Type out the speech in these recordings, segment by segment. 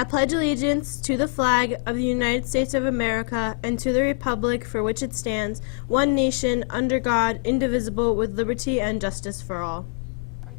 I pledge allegiance to the flag of the United States of America and to the republic for which it stands, one nation, under God, indivisible, with liberty and justice for all.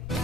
The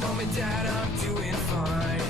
mom and dad, I'm doing fine.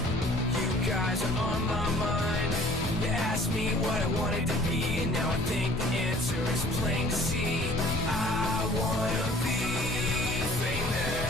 You guys are on my mind. You asked me what I wanted to be, and now I think the answer is plain to see. I wanna be famous.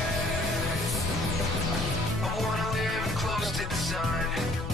I wanna live close to the sun.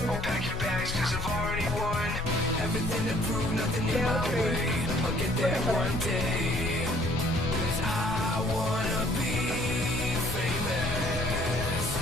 I'll pack your bags cause I've already won. Everything to prove, nothing in my way. I'll get there one day. Cause I wanna be famous.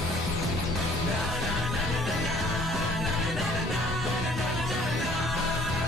Na na na na na na na na na na na na na na. I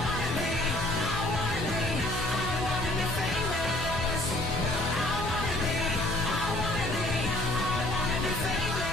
wanna be famous. I wanna be famous.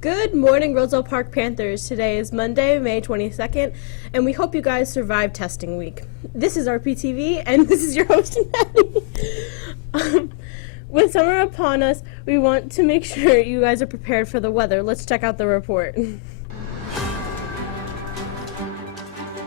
Good morning, Roselle Park Panthers. Today is Monday, May 22nd, and we hope you guys survived testing week. This is RPtv, and this is your host, Maddie. With summer upon us, we want to make sure you guys are prepared for the weather. Let's check out the report.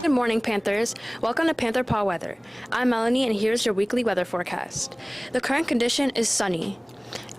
Good morning, Panthers. Welcome to Panther Paw Weather. I'm Melanie, and here's your weekly weather forecast. The current condition is sunny.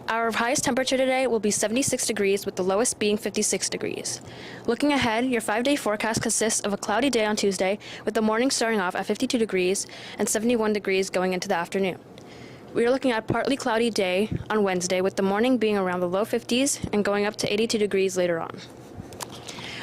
Our highest temperature today will be 76 degrees, with the lowest being 56 degrees. Looking ahead, your 5-day forecast consists of a cloudy day on Tuesday, with the morning starting off at 52 degrees and 71 degrees going into the afternoon. We are looking at a partly cloudy day on Wednesday, with the morning being around the low 50s and going up to 82 degrees later on.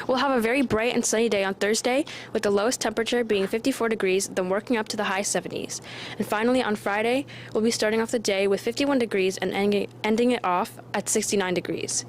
We'll have a very bright and sunny day on Thursday, with the lowest temperature being 54 degrees, then working up to the high 70s. And finally, on Friday, we'll be starting off the day with 51 degrees and ending it off at 69 degrees.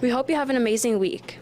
We hope you have an amazing week.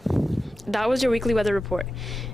That was your weekly weather report.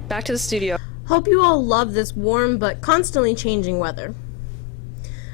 Back to the studio. Hope you all love this warm but constantly changing weather.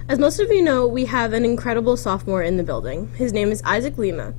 As most of you know, we have an incredible sophomore in the building. His name is Isaac Lima.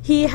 He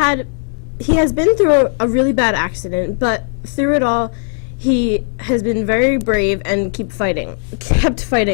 has been through a really bad accident, but through it all, he has been very brave and kept fighting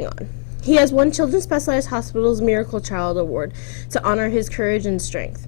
on. He has won Children's Specialized Hospital's Miracle Child Award to honor his courage and strength.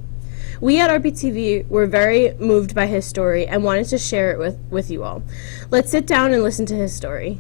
We at RPtv were very moved by his story and wanted to share it with you all. Let's sit down and listen to his story.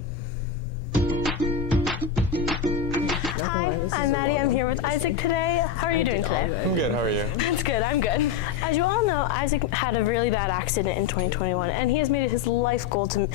Hi, I'm Maddie. I'm here with Isaac today. How are you doing today? I'm good. How are you? That's good. I'm good. As you all know, Isaac had a really bad accident in 2021, and he has made it his life goal to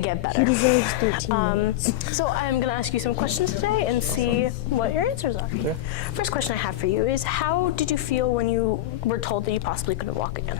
get better. He deserves 13 minutes. So I'm going to ask you some questions today and see what your answers are. Yeah. First question I have for you is, how did you feel when you were told that you possibly couldn't walk again?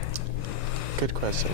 Good question.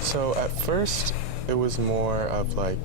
So at first, it was more of I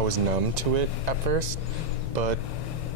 was numb to it at first, but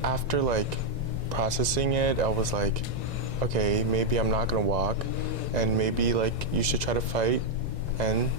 after processing it, I was like, okay, maybe I'm not gonna walk, and maybe you should try to fight and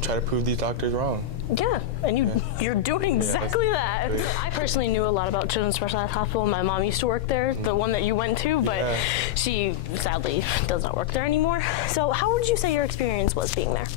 try to prove these doctors wrong. Yeah, and you're doing exactly that. Great. I personally knew a lot about Children's Specialized Hospital. My mom used to work there, the one that you went to, but she sadly does not work there anymore. So how would you say your experience was being there?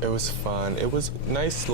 It was fun. It was nice,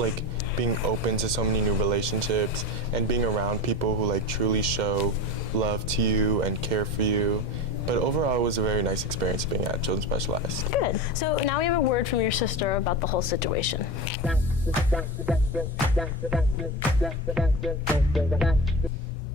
being open to so many new relationships and being around people who truly show love to you and care for you. But overall, it was a very nice experience being at Children's Specialized. Good. So now we have a word from your sister about the whole situation.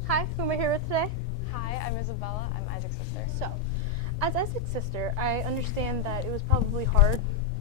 Hi, who am I here with today? Hi, I'm Isabella. I'm Isaac's sister. So, as Isaac's sister, I understand that it was probably hard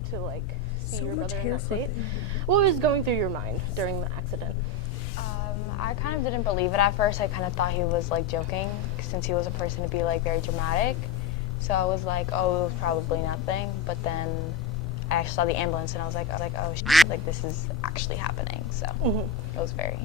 to see your brother in that state. What was going through your mind during the accident? I kind of didn't believe it at first. I kind of thought he was joking, since he was a person to be very dramatic. So I was like, oh, it was probably nothing. But then I actually saw the ambulance and I was like, oh shit, this is actually happening. So it was very.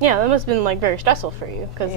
Yeah, that must have been very stressful for you because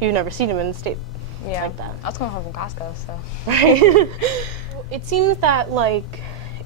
you've never seen him in a state like that. I was coming home from Costco, so. Right. It seems that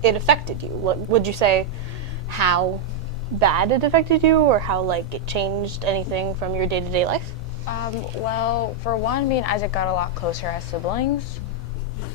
it affected you. Would you say how bad it affected you, or how it changed anything from your day-to-day life? Well, for one, me and Isaac got a lot closer as siblings,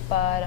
but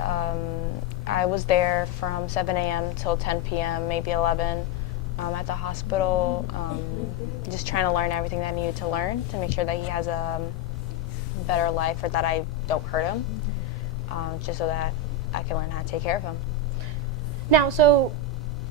I was there from 7 a.m. till 10 p.m., maybe 11, at the hospital, just trying to learn everything that I needed to learn to make sure that he has a better life or that I don't hurt him, just so that I can learn how to take care of him. Now, so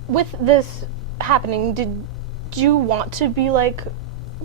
with this happening, did you want to be like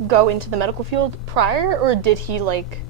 go into the medical field prior, or did he like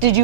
did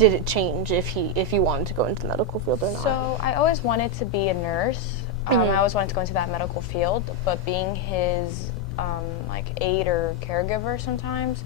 it change if you wanted to go into the medical field or not? So I always wanted to be a nurse. I always wanted to go into that medical field, but being his like aide or caregiver sometimes,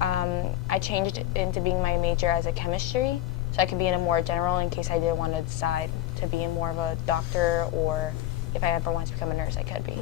I changed into being my major as a chemistry, so I could be in a more general in case I did want to decide to be in more of a doctor, or if I ever wanted to become a nurse, I could be.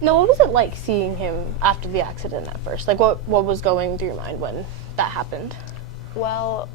No, what was it like seeing him after the accident at first? Like, what was going through your mind when that happened? Well,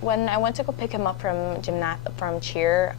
when I went to go pick him up from cheer,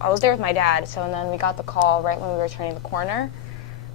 I was there with my dad, so and then we got the call right when we were turning the corner,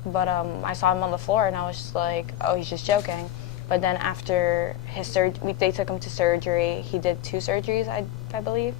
but I saw him on the floor and I was just like, oh, he's just joking. But then after his they took him to surgery. He did 2 surgeries, I believe.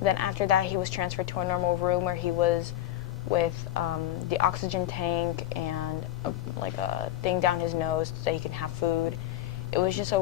Then after that, he was transferred to a normal room where he was with the oxygen tank and like a thing down his nose so he can have food. It was just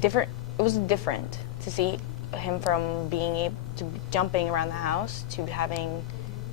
different. It was different to see him from being able to jumping around the house to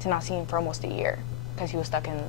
not seeing him for almost a year because he was stuck in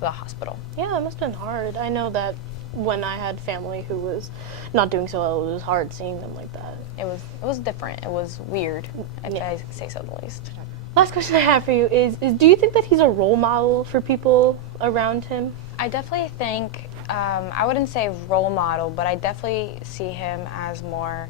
the hospital. Yeah, it must have been hard. I know that when I had family who was not doing so well, it was hard seeing them like that. It was different. It was weird, if I say so the least. Last question I have for you is do you think that he's a role model for people around him? I definitely think, I wouldn't say role model, but I definitely see him as more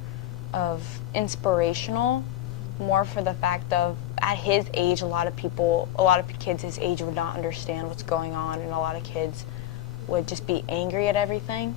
of inspirational, more for the fact of at his age, a lot of kids his age would not understand what's going on, and a lot of kids would just be angry at everything.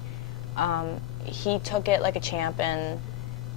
He took it like a champ, and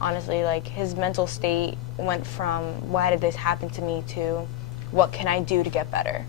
honestly, like, his mental state went from why did this happen to me to what can I do to get better.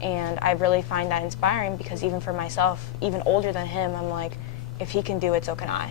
And I really find that inspiring because even for myself, even older than him, I'm like, if he can do it, so can I.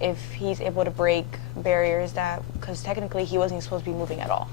If he's able to break barriers because technically he wasn't supposed to be moving at all.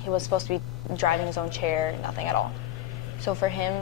He was supposed to be driving his own chair, nothing at all. So for him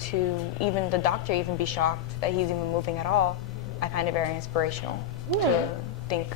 to, even the doctor even be shocked that he's even moving at all, I find it very inspirational to think,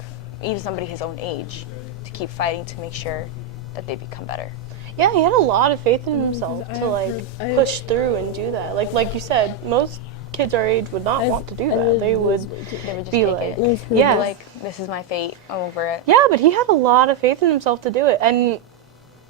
even somebody his own age, to keep fighting to make sure that they become better. Yeah, he had a lot of faith in himself to push through and do that. Like you said, most kids our age would not want to do that. They would just be take like, it. yeah, Like, this is my fate, I'm over it. yeah. But he had a lot of faith in himself to do it, and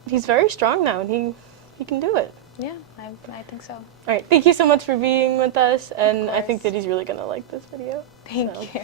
he's very strong now, and he can do it. Yeah, I think so. All right, thank you so much for being with us, and I think that he's really gonna like this video. Thank So. you.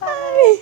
Bye.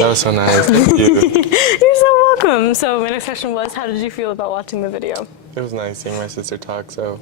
That was so nice. Thank you. You're so welcome. So my next question was, how did you feel about watching the video? It was nice seeing my sister talk so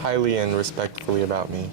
highly and respectfully about me.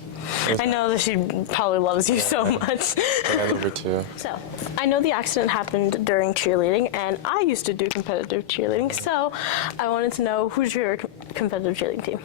I know that she probably loves you so much. I love her too. So, I know the accident happened during cheerleading, and I used to do competitive cheerleading, so I wanted to know, who's your competitive cheerleading team?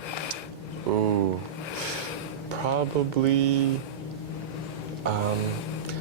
Ooh, probably, I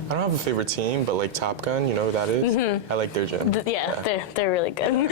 don't have a favorite team, but like Top Gun, you know who that is? I like their gym. Yeah, they're really good.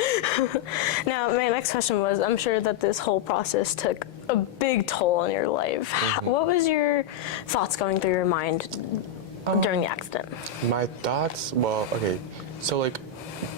Now, my next question was, I'm sure that this whole process took a big toll on your life. What was your thoughts going through your mind during the accident? My thoughts, well, okay, so like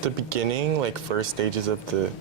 the beginning, like first stages of the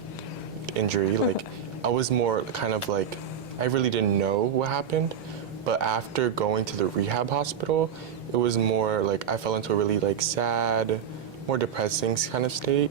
injury, like I was more kind of like, I really didn't know what happened, but after going to the rehab hospital, it was more like I fell into a really like sad, more depressing kind of state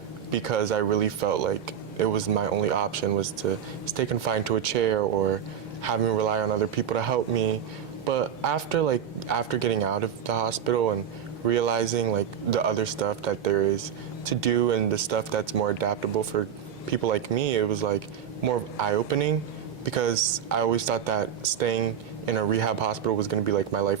because I really felt like it was my only option was to stay confined to a chair or have me rely on other people to help me. But after getting out of the hospital and realizing like the other stuff that there is to do and the stuff that's more adaptable for people like me, it was like more eye-opening because I always thought that staying in a rehab hospital was going to be like my life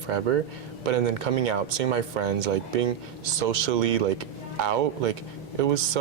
forever. But and then coming out, seeing my friends, like being socially like out, like it was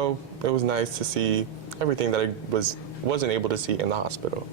nice to see everything that I wasn't able to see in the hospital.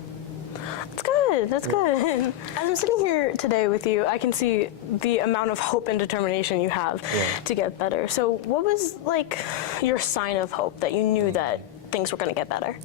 That's good. good. That's good. As I'm sitting here today with you, I can see the amount of hope and determination you have to get better. So what was like your sign of hope that you knew that things were going to get better?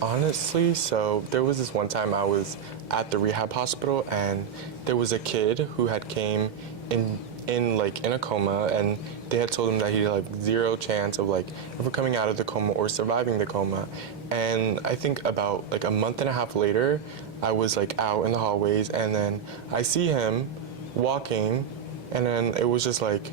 Honestly, so there was this one time I was at the rehab hospital, and there was a kid who had came in a coma, and they had told him that he had like 0 chance of like ever coming out of the coma or surviving the coma. And I think about like a month and a half later, I was like out in the hallways, and then I see him walking, and then it was just like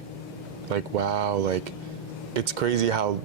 wow, like it's crazy how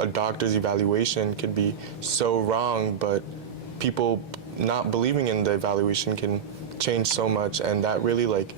a doctor's evaluation could be so wrong, but people not believing in the evaluation can change so much. And that really like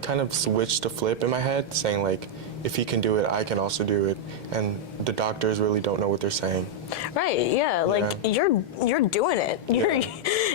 kind of switched a flip in my head, saying like, if he can do it, I can also do it. And the doctors really don't know what they're saying. Right, yeah, like you're doing it. You're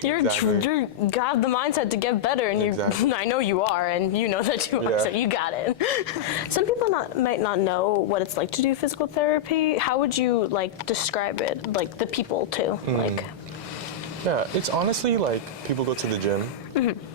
Exactly. you got the mindset to get better, and Exactly. I know you are, and you know that you are, so you got it. Some people might not know what it's like to do physical therapy. How would you like describe it, like the people too? Like, Yeah, it's honestly like people go to the gym.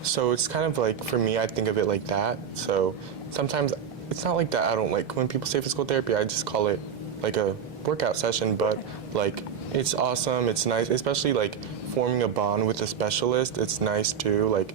So it's kind of like, for me, I think of it like that. So sometimes it's not like that. I don't like when people say physical therapy, I just call it like a workout session, but like it's awesome. It's nice, especially like forming a bond with a specialist. It's nice too, like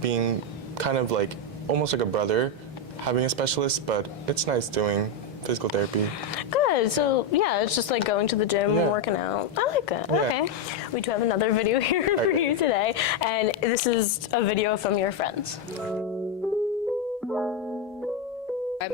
being kind of like almost like a brother having a specialist, but it's nice doing physical therapy. good. So yeah, it's just like going to the gym and Yeah. working out. I like that. Yeah. Okay. We do have another video here for you today, and this is a video from your friends.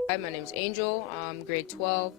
Hi, my name's Angel. I'm grade 12.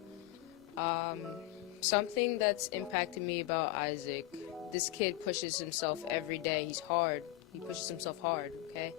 Something that's impacted me about Isaac, this kid pushes himself every day. He's hard. He pushes himself hard, okay?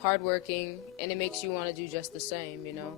Hardworking, and it makes you want to do just the same, you know?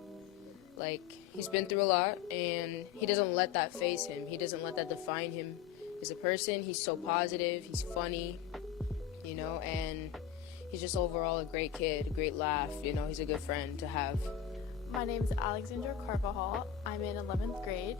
Like, he's been through a lot, and he doesn't let that phase him. He doesn't let that define him as a person. He's so positive. He's funny, you know? And he's just overall a great kid, a great laugh, you know? He's a good friend to have. My name is Alexandra Carvajal. I'm in 11th grade,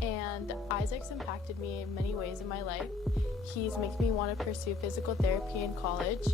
and Isaac's impacted me in many ways in my life. He's made me want to pursue physical therapy in college,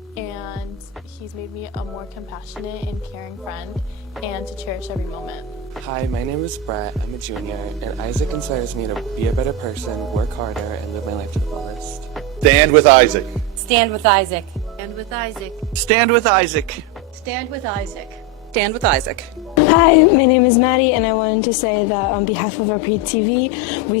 and he's made me a more compassionate and caring friend, and to cherish every moment. Hi, my name is Brett. I'm a junior, and Isaac inspires me to be a better person, work harder, and live my life to the fullest. Stand with Isaac. Stand with Isaac. Stand with Isaac. Stand with Isaac. Stand with Isaac. Stand with Isaac. Hi, my name is Maddie, and I wanted to say that on behalf of RPtv, we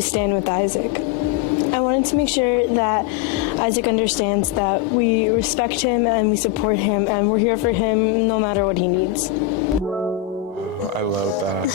stand with Isaac. I wanted to make sure that Isaac understands that we respect him and we support him, and we're here for him no matter what he needs. I love that.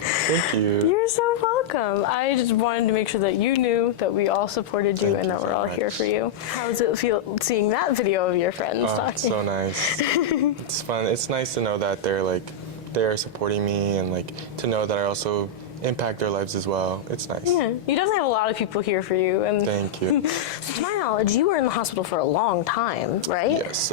Thank you. You're so welcome. I just wanted to make sure that you knew that we all supported you Thank and you that we're so all much. here for you. How does it feel seeing that video of your friends Oh, talking? it's so nice. It's fun. It's nice to know that they're supporting me, and like to know that I also impact their lives as well. It's nice. Yeah, you definitely have a lot of people here for you. And Thank you. to my knowledge, you were in the hospital for a long time, right? Yes,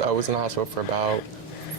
I was in the hospital for about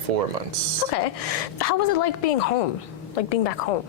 4 months. Okay. How was it like being home? Like being back home?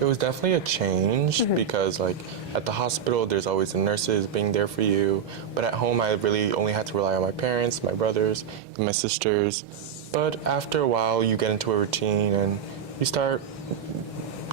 It was definitely a change because like at the hospital there's always the nurses being there for you, but at home I really only had to rely on my parents, my brothers, and my sisters. But after a while you get into a routine and you start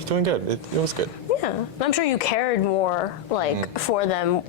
doing good. It was good. Yeah. I'm sure you cared more like for them,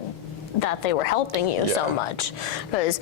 that they were helping you so much. Because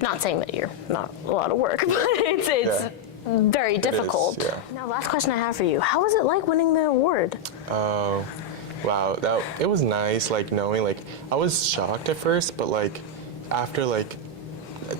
not saying that you're not a lot of work, but it's very difficult. It is, Now, last question I have for you. How was it like winning the award? Oh, wow. It was nice, like knowing, like I was shocked at first, but like after like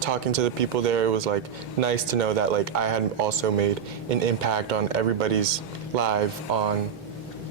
talking to the people there, it was like nice to know that like I had also made an impact on everybody's life on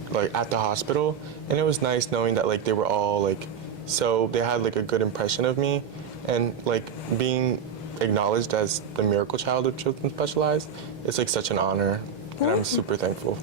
like at the hospital, and it was nice knowing that like they were all like, so they had like a good impression of me, and like being acknowledged as the miracle child of Children's Specialized, it's like such an honor, and I'm super thankful.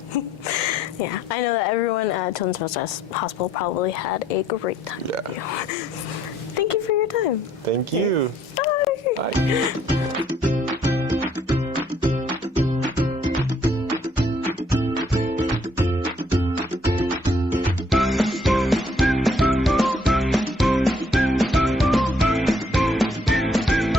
Yeah, I know that everyone at Children's Specialized Hospital probably had a great time with you. Thank you for your time. Thank you. Bye. Bye.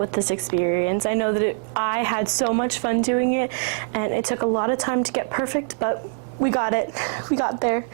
with this experience. I know that I had so much fun doing it, and it took a lot of time to get perfect, but we got it. We got there.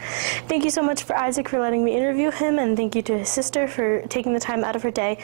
Thank you so much for Isaac for letting me interview him, and thank you to his sister for taking the time out of her day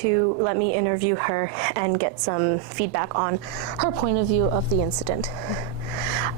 to let me interview her and get some feedback on her point of view of the incident.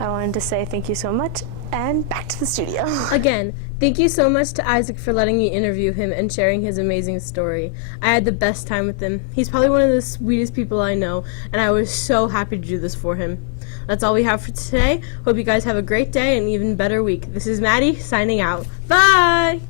I wanted to say thank you so much, and back to the studio. Again, thank you so much to Isaac for letting me interview him and sharing his amazing story. I had the best time with him. He's probably one of the sweetest people I know, and I was so happy to do this for him. That's all we have for today. Hope you guys have a great day and even better week. This is Maddie signing out. Bye!